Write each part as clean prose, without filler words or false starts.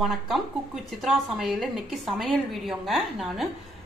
வணக்கம். Cook with Chitra சமையல். இன்னைக்கு சமையல் வீடியோங்க. நான்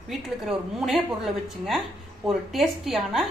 வீட்டில் இருக்கிற ஒரு 3 பொருளை வச்சுங்க ஒரு டேஸ்டியான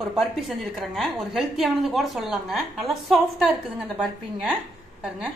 ஒரு பர்பி செஞ்சுருக்கிறேங்க. ஒரு ஹெல்த்தியானது கூட சொல்லலாங்க. நல்லா சாஃப்டாக இருக்குதுங்க இந்த பர்பிங்க. பாருங்க,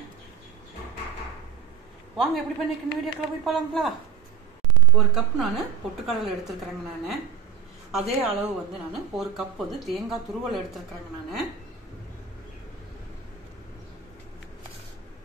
வாங்க எப்படி பண்ணிக்கணும் வீடியோக்குள்ள போய் போகலாங்களா. ஒரு கப் நான் பொட்டுக்கடலை எடுத்துருக்கிறேங்க. நான் அதே அளவு வந்து நான் ஒரு கப் வந்து தேங்காய் துருவல் எடுத்துருக்கிறேங்க. நான்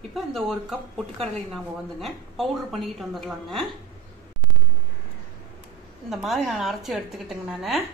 இப்போ இந்த ஒரு கப் பொட்டுக்கடலை நாம் வந்துங்க பவுடர் பண்ணிக்கிட்டு வந்துடலாங்க. இந்த மாதிரி நான் அரைச்சி எடுத்துக்கிட்டேங்க. நான்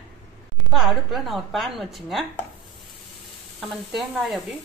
இப்போ அடுப்பில் நான் ஒரு பேன் வச்சுங்க நம்ம இந்த தேங்காயை அப்படி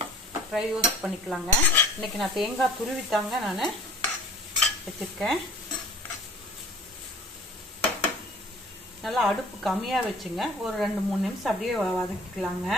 ட்ரை ரோஸ்ட் பண்ணிக்கலாங்க. இன்னைக்கு நான் தேங்காய் துருவித்தாங்க நான் வச்சுருக்கேன். நல்லா அடுப்பு கம்மியாக வச்சுங்க ஒரு 2-3 நிமிஷம் அப்படியே வதக்கிக்கலாங்க.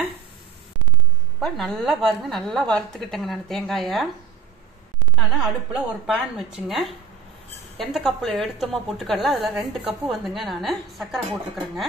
இப்போ நல்லா பாருங்க, நல்லா வறுத்துக்கிட்டேங்க நான் தேங்காயை. நான் அடுப்பில் ஒரு பேன் வச்சுங்க எந்த கப்பில் எடுத்தோமோ பொட்டுக்கடலை அதில் 2 கப்பு வந்துங்க நான் சர்க்கரை போட்டுக்கிறேங்க.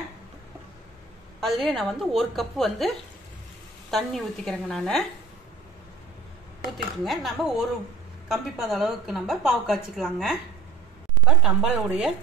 அதுலேயே நான் வந்து 1 கப்பு வந்து தண்ணி ஊற்றிக்கிறேங்க. நான் ஊற்றிட்டுங்க நம்ம ஒரு கம்பிப்பாத அளவுக்கு நம்ம பாவு காய்ச்சிக்கலாங்க. இப்போ நம்மளுடைய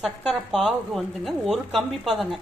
சர்க்கரை பாவுக்கு வந்துங்க ஒரு கம்பி பாதங்க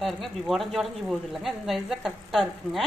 பாருங்க, இப்படி உடஞ்சி போகுது இல்லைங்க. இந்த இதில் கரெக்டாக இருக்குங்க.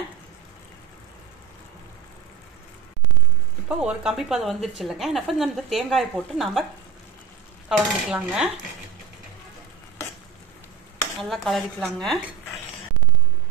இப்போ ஒரு கம்பி பதம் வந்துருச்சு இல்லைங்க. இப்போ இந்த தேங்காயை போட்டு நம்ம கலந்துக்கலாங்க. நல்லா கலரிக்கலாங்க.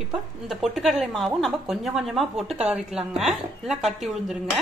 இப்போ இந்த பொட்டுக்கடலை மாவும் நம்ம கொஞ்சம் கொஞ்சமாக போட்டு கலரிக்கலாங்க, இல்லை கட்டி விழுந்துருங்க.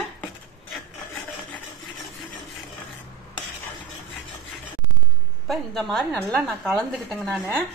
இப்போ இந்த மாதிரி நல்லா நான் கலந்துக்கிட்டேங்க. நான்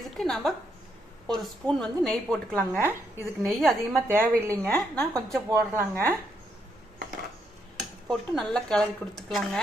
இதுக்கு நம்ம ஒரு ஸ்பூன் வந்து நெய் போட்டுக்கலாங்க. இதுக்கு நெய் அதிகமாக தேவையில்லைங்க, நான் கொஞ்சம் போடலாங்க. போட்டு நல்லா கிளறி கொடுத்துக்கலாங்க.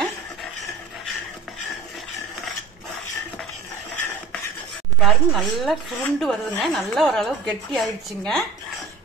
பாருங்க நல்லா சுருண்டு வருதுங்க, நல்லா ஓரளவு கெட்டி ஆயிடுச்சுங்க.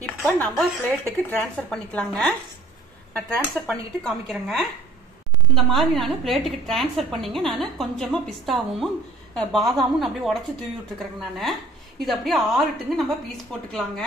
இப்போ நம்ம பிளேட்டுக்கு டிரான்ஸ்ஃபர் பண்ணிக்கலாங்க. நான் டிரான்ஸ்ஃபர் பண்ணிக்கிட்டு காமிக்கிறேங்க. இந்த மாதிரி நான் பிளேட்டுக்கு டிரான்ஸ்ஃபர் பண்ணிங்க. நான் கொஞ்சமாக பிஸ்தாவும் பாதாமும் அப்படியே உடச்சி தூவி விட்டுருக்குறேங்க. நான் இது அப்படியே ஆறிட்டுங்க நம்ம பீஸ் போட்டுக்கலாங்க.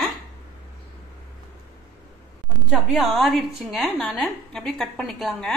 கொஞ்சம் அப்படியே ஆறிடுச்சுங்க. நான் அப்படியே கட் பண்ணிக்கலாங்க.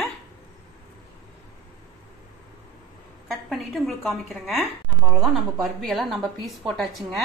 கட் பண்ணிட்டு உங்களுக்கு காமிக்கிறேங்க. நம்ம அவ்வளோதான், நம்ம பர்பியெல்லாம் நம்ம பீஸ் போட்டாச்சுங்க.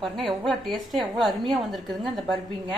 பாருங்க எவ்வளோ டேஸ்ட்டாக எவ்வளோ அருமையாக வந்திருக்குதுங்க இந்த பர்பிங்க.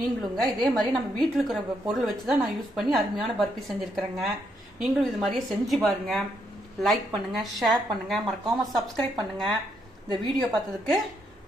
நீங்களுங்க இதே மாதிரி நம்ம வீட்டில் இருக்கிற பொருள் வச்சு தான் நான் யூஸ் பண்ணி அருமையான பர்பி செஞ்சுருக்கிறேங்க. நீங்களும் இது மாதிரியே செஞ்சு பாருங்க. லைக் பண்ணுங்க, ஷேர் பண்ணுங்க, மறக்காம சப்ஸ்கிரைப் பண்ணுங்க. இந்த வீடியோ பார்த்ததுக்கு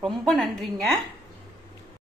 ரொம்ப நன்றிங்க.